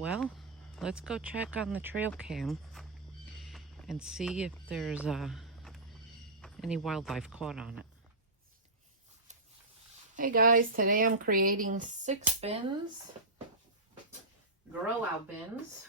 Well, let's go check on the trail cam and see if there's any wildlife caught on it. Hey guys, today I'm creating 6 bins, grow out bins.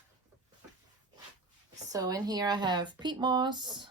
So in here I have peat moss,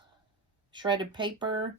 shredded paper,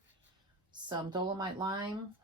some dolomite lime,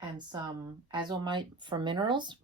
and some azomite for minerals.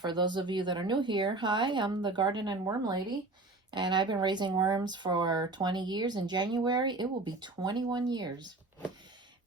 For those of you that are new here, hi, I'm the Garden and Worm Lady, and I've been raising worms for 20 years. In January, it will be 21 years.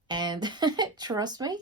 And trust me,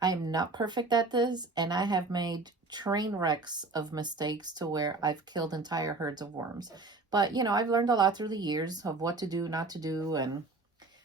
I am not perfect at this, and I have made train wrecks of mistakes to where I've killed entire herds of worms. But, you know, I've learned a lot through the years of what to do, not to do, and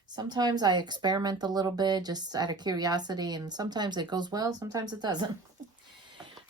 sometimes I experiment a little bit just out of curiosity, and sometimes it goes well, sometimes it doesn't.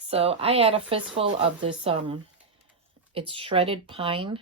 So I add a fistful of this, it's shredded pine.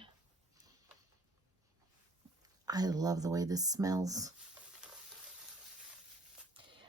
I love the way this smells.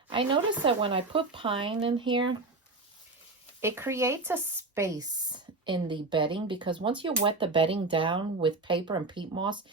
I noticed that when I put pine in here, it creates a space in the bedding, because once you wet the bedding down with paper and peat moss,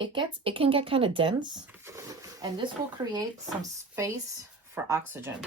it can get kind of dense, and this will create some space for oxygen.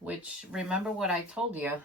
Which, remember what I told you,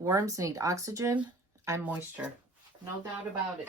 worms need oxygen and moisture. No doubt about it.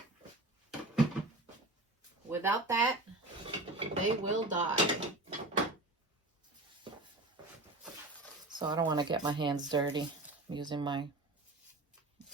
Without that, they will die. So I don't want to get my hands dirty. I'm using my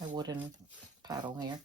wooden paddle here.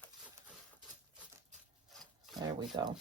There we go.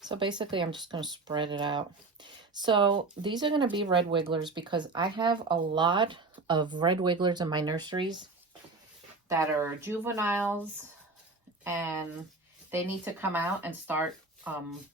So basically, I'm just going to spread it out. So these are going to be red wigglers, because I have a lot of red wigglers in my nurseries that are juveniles, and they need to come out and start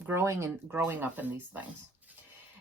growing up in these things.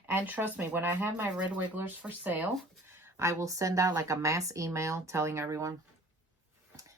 And trust me, when I have my red wigglers for sale, I will send out like a mass email telling everyone.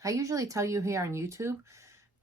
I usually tell you here on YouTube,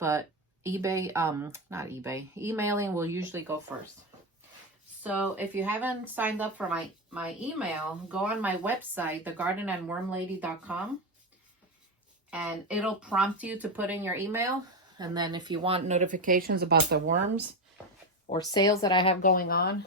but emailing will usually go first. So if you haven't signed up for my email, go on my website, thegardenandwormlady.com, and it'll prompt you to put in your email. And then if you want notifications about the worms or sales that I have going on,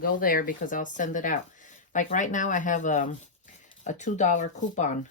go there, because I'll send it out. Like right now I have a $2 coupon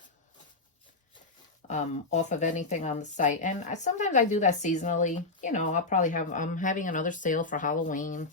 off of anything on the site. And sometimes I do that seasonally. You know, I'm having another sale for Halloween.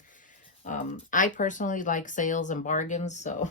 I personally like sales and bargains, so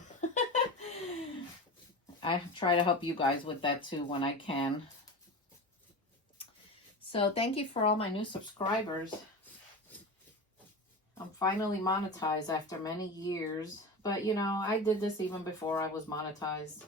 I try to help you guys with that too when I can. So thank you for all my new subscribers. I'm finally monetized after many years, but you know, I did this even before I was monetized.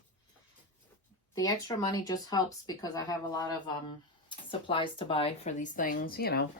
The extra money just helps because I have a lot of supplies to buy for these things, you know.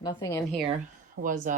Nothing in here was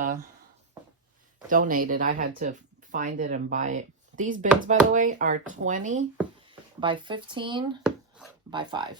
donated. I had to find it and buy it. These bins, by the way, are 20 by 15 by 5.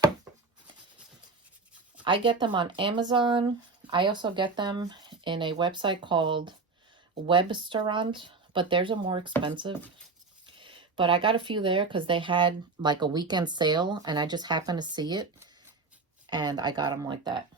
I get them on Amazon. I also get them in a website called Webstaurant, but theirs are more expensive. But I got a few there because they had like a weekend sale, and I just happened to see it, and I got them like that.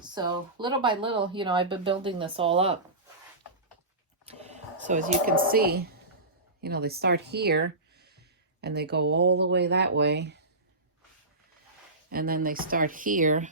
So little by little, you know, I've been building this all up. So as you can see, you know, they start here and they go all the way that way. And then they start here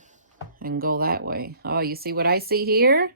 and go that way. Oh, you see what I see here?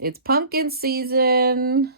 It's pumpkin season.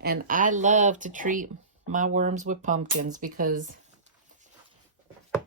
And I love to treat my worms with pumpkins, because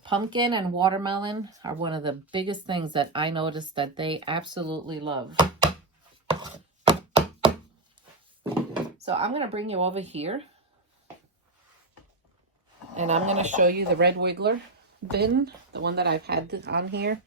pumpkin and watermelon are one of the biggest things that I noticed that they absolutely love. So I'm going to bring you over here, and I'm going to show you the red wiggler bin, the one that I've had on here,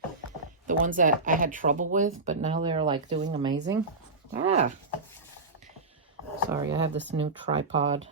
the ones that I had trouble with, but now they're like doing amazing. Sorry, I have this new tripod.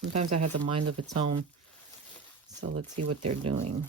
Sometimes it has a mind of its own. So let's see what they're doing.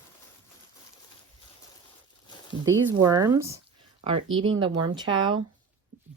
These worms are eating the worm chow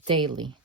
daily.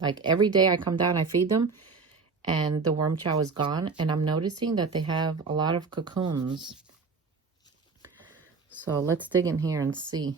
Like every day I come down, I feed them, and the worm chow is gone. And I'm noticing that they have a lot of cocoons. So let's dig in here and see.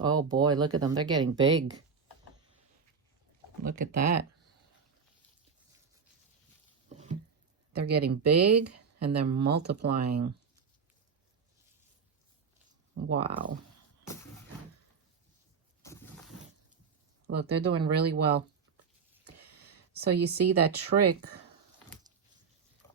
Oh boy, look at them. They're getting big. Look at that. They're getting big and they're multiplying. Wow. Look, they're doing really well. So you see that trick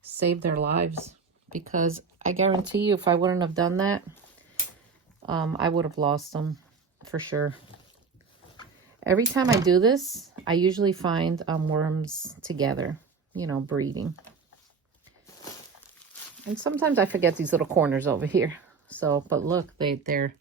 saved their lives, because I guarantee you if I wouldn't have done that, I would have lost them for sure. Every time I do this, I usually find worms together, you know, breeding. And sometimes I forget these little corners over here. So, but look, they're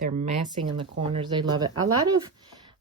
massing in the corners. They love it.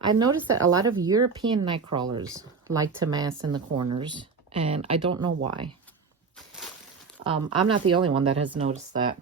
I noticed that a lot of European night crawlers like to mass in the corners, and I don't know why. I'm not the only one that has noticed that.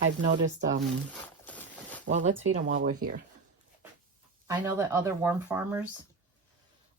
I've noticed, well, let's feed them while we're here. I know that other worm farmers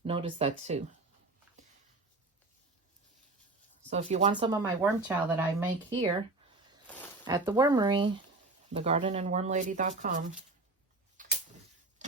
notice that too. So if you want some of my worm chow that I make here at the Wormery, thegardenandwormlady.com,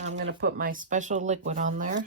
I'm going to put my special liquid on there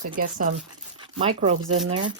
to get some microbes in there.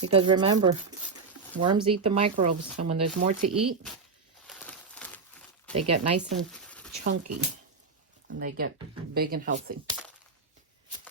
Because remember, worms eat the microbes, and when there's more to eat, they get nice and chunky and they get big and healthy.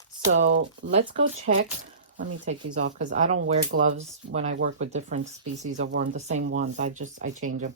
So let's go check. Let me take these off because I don't wear gloves when I work with different species of worm, the same ones. I change them.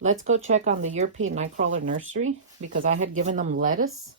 Let's go check on the European Nightcrawler Nursery, because I had given them lettuce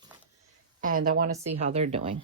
and I want to see how they're doing.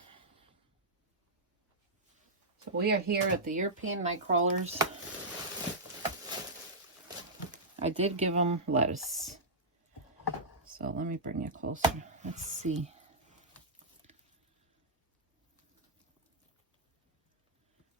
So we are here at the European Nightcrawlers. I did give them lettuce. So let me bring you closer. Let's see.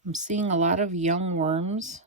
I'm seeing a lot of young worms.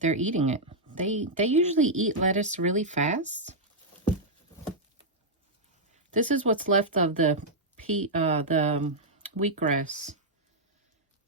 They're eating it. They usually eat lettuce really fast. This is what's left of the wheatgrass.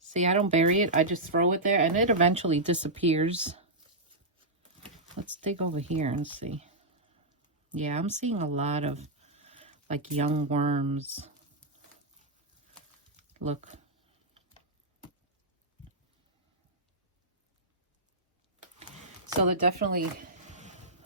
See, I don't bury it. I just throw it there and it eventually disappears. Let's dig over here and see. Yeah, I'm seeing a lot of like young worms. Look. So they're definitely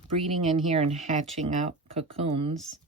breeding in here and hatching out cocoons.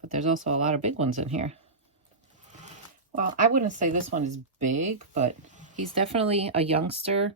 But there's also a lot of big ones in here. Well, I wouldn't say this one is big, but he's definitely a youngster.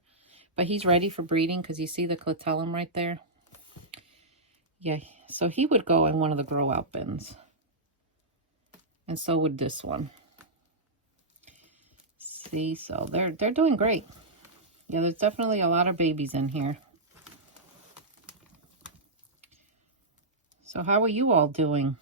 But he's ready for breeding because you see the clitellum right there. Yeah, so he would go in one of the grow out bins. And so would this one. See, so they're doing great. Yeah, there's definitely a lot of babies in here. So how are you all doing?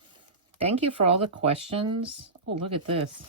Thank you for all the questions. Oh, look at this.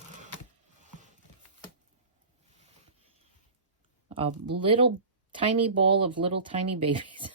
A little tiny bowl of little tiny babies.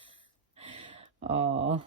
Oh,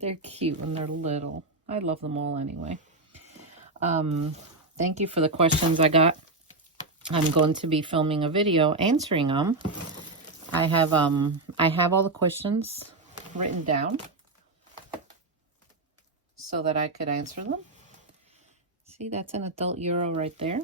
they're cute when they're little. I love them all anyway. Thank you for the questions I got. I'm going to be filming a video answering them. I have all the questions written down so that I could answer them. See, that's an adult Euro right there.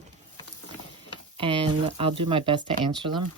And I'll do my best to answer them.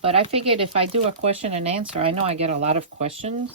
But I figured if I do a question and answer, I know I get a lot of questions.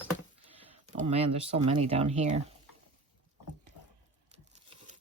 Oh man, there's so many down here.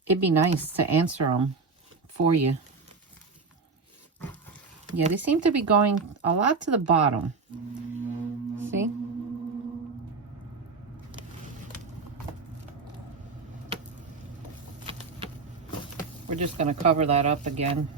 It'd be nice to answer them for you. Yeah, they seem to be going a lot to the bottom. See? We're just going to cover that up again.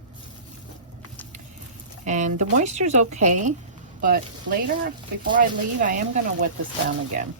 And the moisture's okay, but later, before I leave, I am going to wet this down again.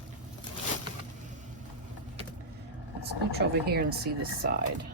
Let's scooch over here and see this side.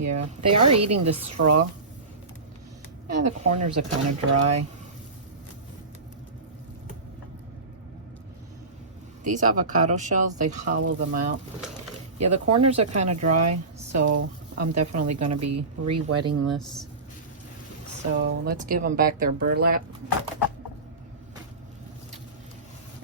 Yeah, they are eating the straw. And the corners are kind of dry. These avocado shells, they hollow them out. Yeah, the corners are kind of dry, so I'm definitely going to be re-wetting this. So let's give them back their burlap.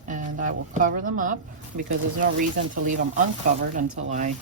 And I will cover them up because there's no reason to leave them uncovered until I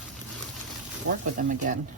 work with them again.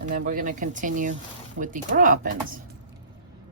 And then we're going to continue with the grow-up-ins.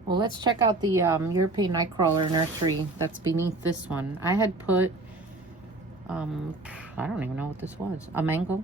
Well, let's check out the European Nightcrawler nursery that's beneath this one. I had put, I don't even know what this was, a mango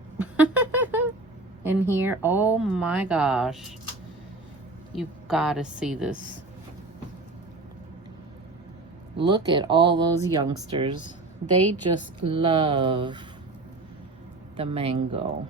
in here. Oh my gosh. You've got to see this. Look at all those youngsters. They just love the mango.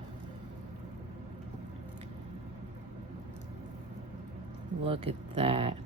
Look at that.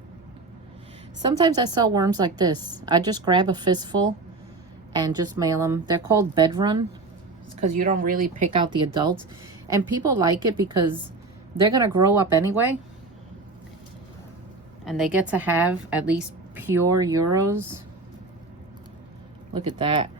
Sometimes I sell worms like this. I just grab a fistful and just mail them. They're called bed run. It's because you don't really pick out the adults. And people like it because they're going to grow up anyway. And they get to have at least pure Euros. Look at that.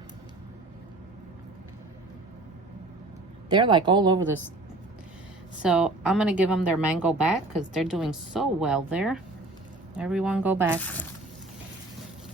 They're like all over this. So I'm going to give them their mango back because they're doing so well there. Everyone go back.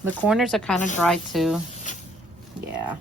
The corners are kind of dry too. Yeah.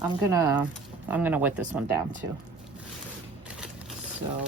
I'm gonna wet this one down too. So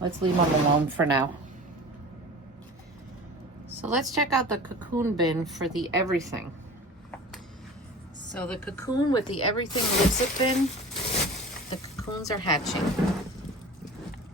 let's leave them alone for now. So let's check out the cocoon bin for the everything. So the cocoon with the everything lives it bin, the cocoons are hatching.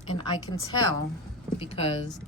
And I can tell because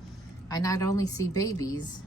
I not only see babies,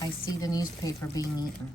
I see the newspaper being eaten.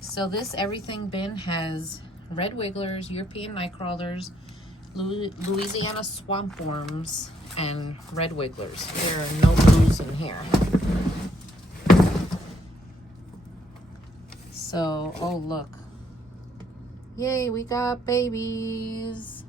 So this everything bin has red wigglers, European nightcrawlers, Louisiana swamp worms, and red wigglers. There are no blues in here. So, oh look. Yay, we got babies.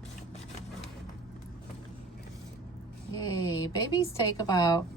Yay, babies take about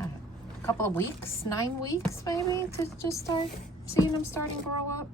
a couple of weeks, 9 weeks maybe, to just start seeing them starting to grow up.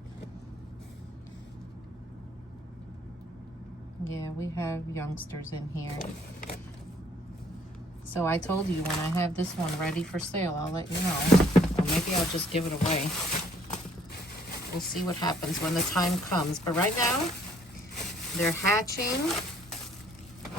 Yeah, we have youngsters in here. So I told you when I have this one ready for sale, I'll let you know. Or maybe I'll just give it away. We'll see what happens when the time comes. But right now, they're hatching.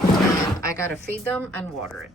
And I gotta feed them and water it.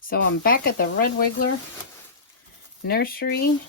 So I'm back at the Red Wiggler nursery.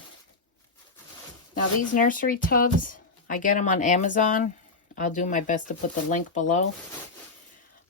Now these nursery tubs, I get them on Amazon. I'll do my best to put the link below.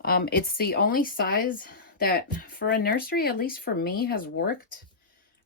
It's the only size that for a nursery, at least for me, has worked.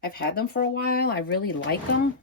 I've had them for a while. I really like them.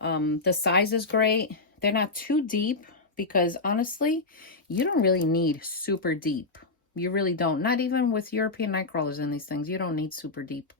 The size is great. They're not too deep because honestly, you don't really need super deep. You really don't. Not even with European nightcrawlers and these things. You don't need super deep.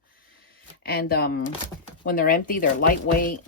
And when they're empty, they're lightweight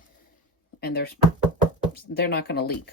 and they're not going to leak.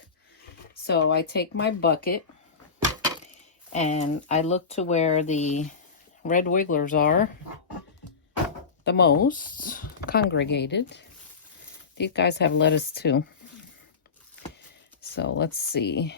So I take my bucket and I look to where the red wigglers are the most congregated. These guys have lettuce too. So let's see.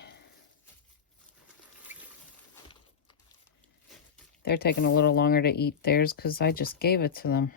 They're taking a little longer to eat theirs because I just gave it to them.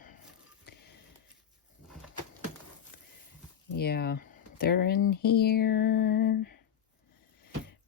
Yeah, they're in here.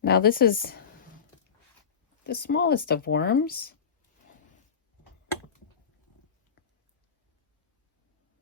Now this is the smallest of worms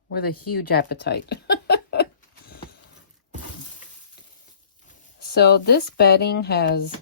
with a huge appetite. So this bedding has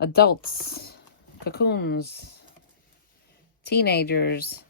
adults, cocoons, teenagers.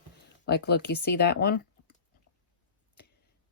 Like, look, you see that one?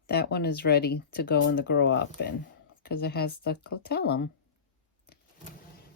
That one is ready to go in the grow up bin because it has the clatellum.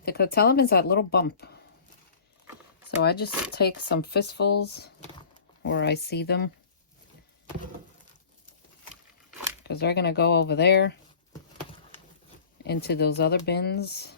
The clatellum is that little bump. So I just take some fistfuls where I see them because they're going to go over there into those other bins.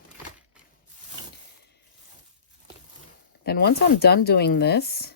Then once I'm done doing this,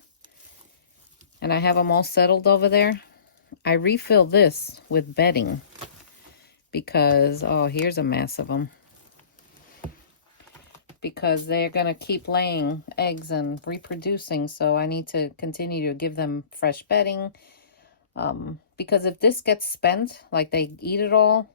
and I have them all settled over there, I refill this with bedding. Because, oh, here's a mess of them. Because they're going to keep laying eggs and reproducing. So I need to continue to give them fresh bedding. Because if this gets spent, like they eat it all,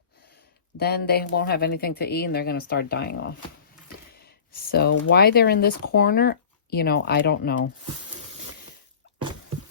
then they won't have anything to eat and they're going to start dying off. So why they're in this corner, you know, I don't know.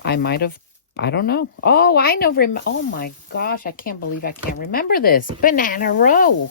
I might have, I don't know. Oh, I know. Oh my gosh, I can't believe I can't remember this. Banana row.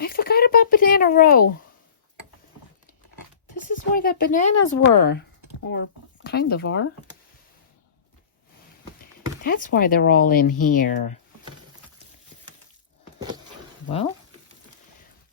I forgot about banana row. This is where the bananas were, or kind of are. That's why they're all in here. Well,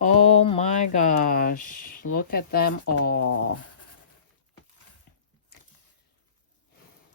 oh my gosh, look at them all.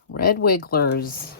Red wigglers.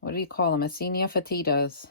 What do you call them? Acinia fetidas.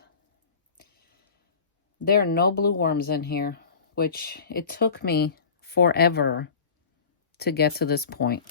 There are no blue worms in here, which it took me forever to get to this point.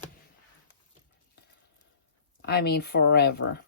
I mean, forever.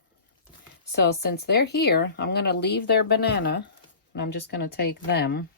So since they're here, I'm going to leave their banana, and I'm just going to take them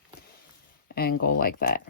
and go like that.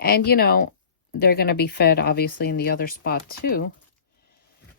And, you know, they're going to be fed, obviously, in the other spot, too.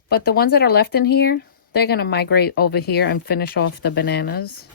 But the ones that are left in here, they're going to migrate over here and finish off the bananas.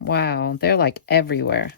Wow, they're like everywhere.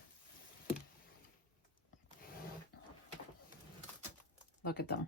Look at them.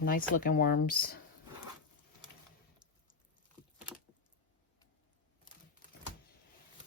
Nice looking worms.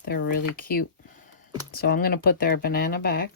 They're really cute. So I'm going to put their banana back.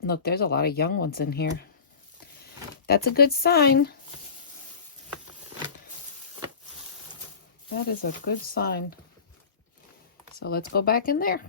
Look, there's a lot of young ones in here. That's a good sign. That is a good sign. So let's go back in there.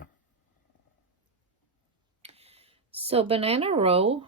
So banana row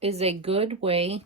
is a good way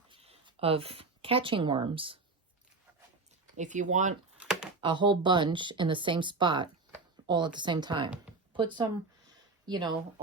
of catching worms. If you want a whole bunch in the same spot all at the same time, put some, you know,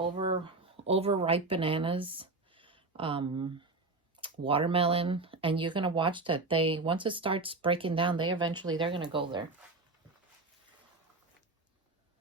overripe bananas, watermelon, and you're going to watch that they, once it starts breaking down, they're going to go there.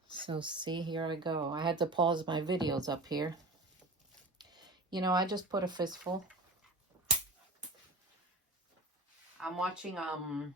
So see, here I go. I had to pause my videos up here. You know, I just put a fistful. I'm watching, I'm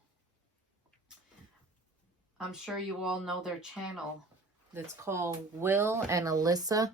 sure you all know their channel. It's called Will and Alyssa.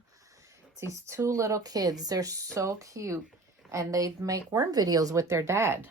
It's these two little kids. They're so cute. And they make worm videos with their dad.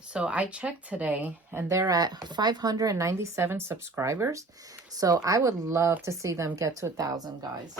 So I checked today, and they're at 597 subscribers. So I would love to see them get to 1,000, guys.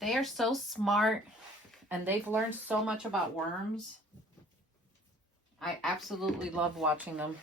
They are so smart, and they've learned so much about worms. I absolutely love watching them.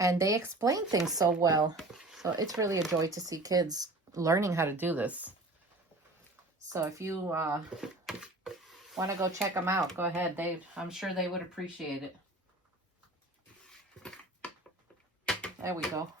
And they explain things so well. So it's really a joy to see kids learning how to do this. So if you want to go check them out, go ahead. I'm sure they would appreciate it. There we go.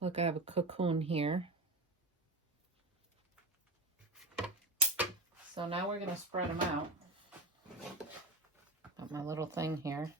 Look, I have a cocoon here. So now we're going to spread them out. Got my little thing here.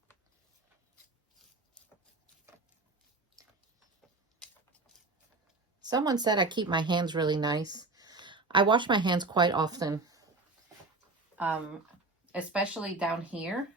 Someone said I keep my hands really nice. I wash my hands quite often, especially down here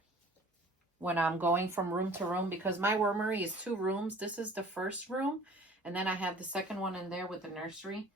when I'm going from room to room, because my wormery is 2 rooms. This is the first room, and then I have the second one in there with the nursery.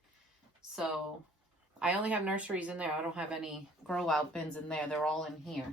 So I only have nurseries in there. I don't have any grow out bins in there. They're all in here.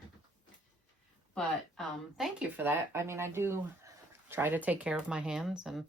But thank you for that. I mean, I do try to take care of my hands, and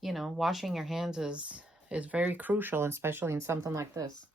you know, washing your hands is very crucial, especially in something like this.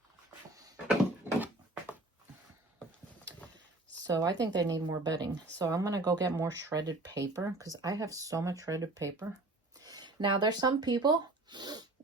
So I think they need more bedding. So I'm going to go get more shredded paper, because I have so much shredded paper. Now, there's some people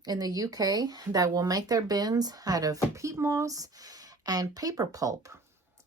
in the UK that will make their bins out of peat moss and paper pulp,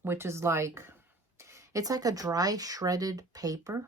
which is like, it's like a dry shredded paper.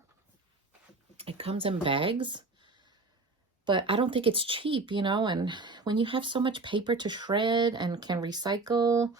It comes in bags, but I don't think it's cheap, you know, and when you have so much paper to shred and can recycle,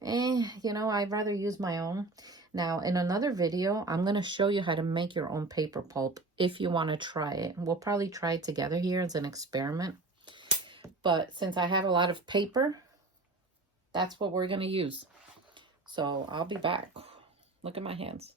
you know, I'd rather use my own. Now, in another video, I'm going to show you how to make your own paper pulp if you want to try it. We'll probably try it together here as an experiment. But since I have a lot of paper, that's what we're going to use. So I'll be back. Look at my hands.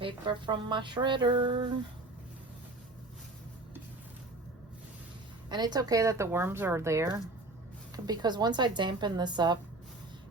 Paper from my shredder. And it's okay that the worms are there, because once I dampen this up,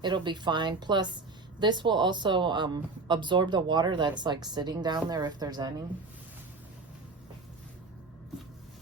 it'll be fine. Plus, this will also absorb the water that's like sitting down there if there's any.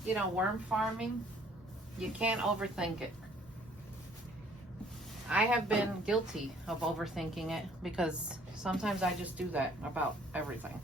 You know, worm farming, you can't overthink it. I have been guilty of overthinking it because sometimes I just do that about everything.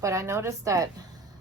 But I noticed that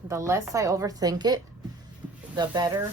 the less I overthink it, the better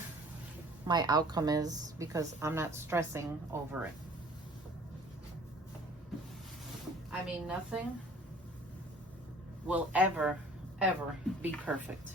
my outcome is, because I'm not stressing over it. I mean, nothing will ever be perfect.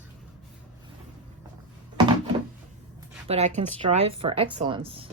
But I can strive for excellence.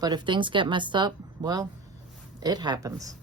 But if things get messed up, well, it happens.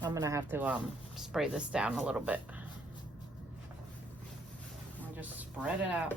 I'm gonna have to spray this down a little bit. I'll just spread it out.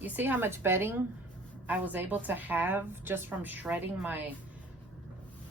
You see how much bedding I was able to have just from shredding my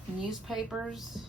newspapers?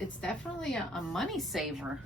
It's definitely a money saver.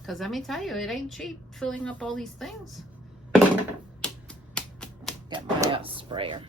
Because let me tell you, it ain't cheap filling up all these things. Get my sprayer.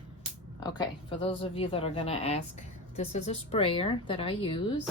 Okay, for those of you that are going to ask, this is a sprayer that I use.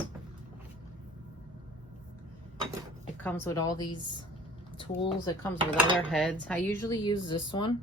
It comes with all these tools. It comes with other heads. I usually use this one.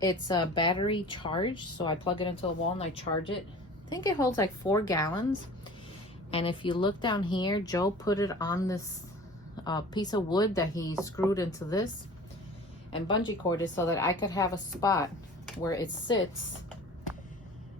It's a battery charged, so I plug it into the wall and I charge it. I think it holds like 4 gallons. And if you look down here, Joe put it on this piece of wood that he screwed into this and bungee corded so that I could have a spot where it sits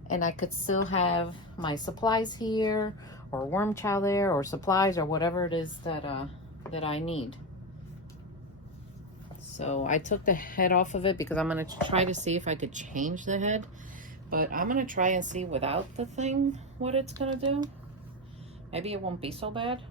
and I could still have my supplies here, or worm chow there, or supplies, or whatever it is that that I need. So I took the head off of it because I'm going to try to see if I could change the head, but I'm going to try and see without the thing what it's going to do. Maybe it won't be so bad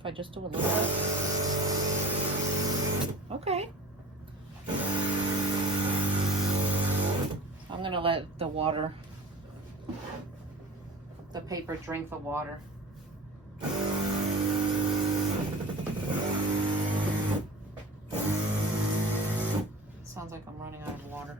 if I just do a little bit. Okay. I'm gonna let the water, the paper drink the water. Sounds like I'm running out of water.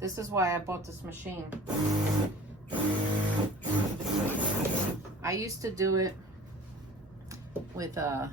This is why I bought this machine. I used to do it with a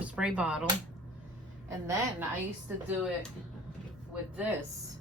spray bottle, and then I used to do it with this,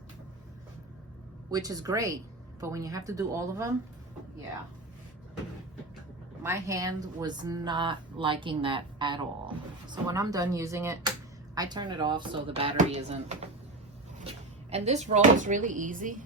which is great, but when you have to do all of them, yeah, my hand was not liking that at all. So when I'm done using it, I turn it off so the battery isn't. And this roll is really easy.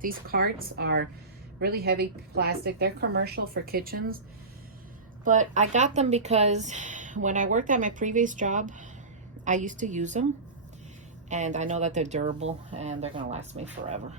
These carts are really heavy plastic. They're commercial for kitchens, but I got them because when I worked at my previous job, I used to use them, and I know that they're durable and they're gonna last me forever.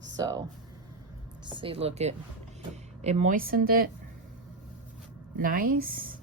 So, see, look, it moistened it nice,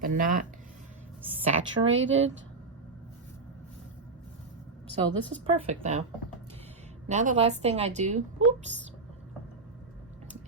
but not saturated. So this is perfect now. Now the last thing I do, whoops,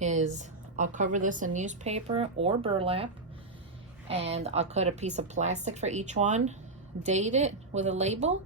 is I'll cover this in newspaper or burlap, and I'll cut a piece of plastic for each one, date it with a label,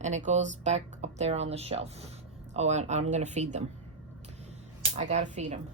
and it goes back up there on the shelf. Oh, and I'm gonna feed them. I gotta feed them.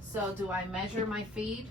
So do I measure my feed?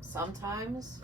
Sometimes.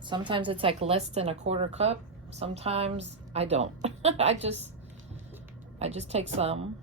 Sometimes it's like less than a quarter cup. Sometimes I don't. I just take some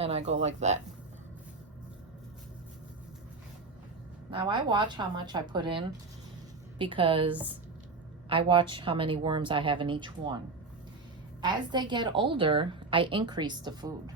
and I go like that. Now I watch how much I put in because I watch how many worms I have in each one. As they get older, I increase the food.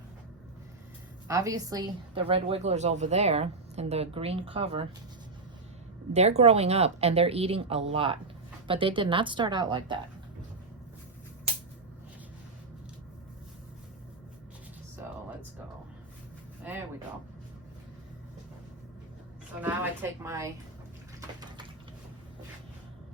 Obviously, the red wigglers over there in the green cover, they're growing up and they're eating a lot, but they did not start out like that. So let's go. There we go. So now I take my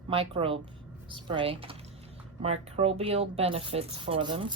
microbe spray, microbial benefits for them.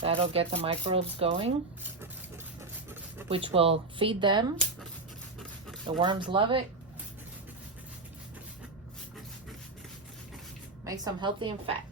That'll get the microbes going, which will feed them. The worms love it. Makes them healthy and fat.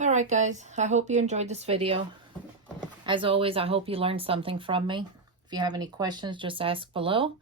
All right, guys, I hope you enjoyed this video. As always, I hope you learned something from me. If you have any questions, just ask below.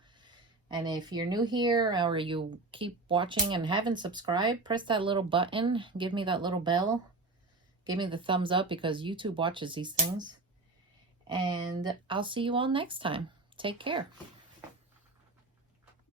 And if you're new here or you keep watching and haven't subscribed, press that little button. Give me that little bell. Give me the thumbs up because YouTube watches these things. And I'll see you all next time. Take care.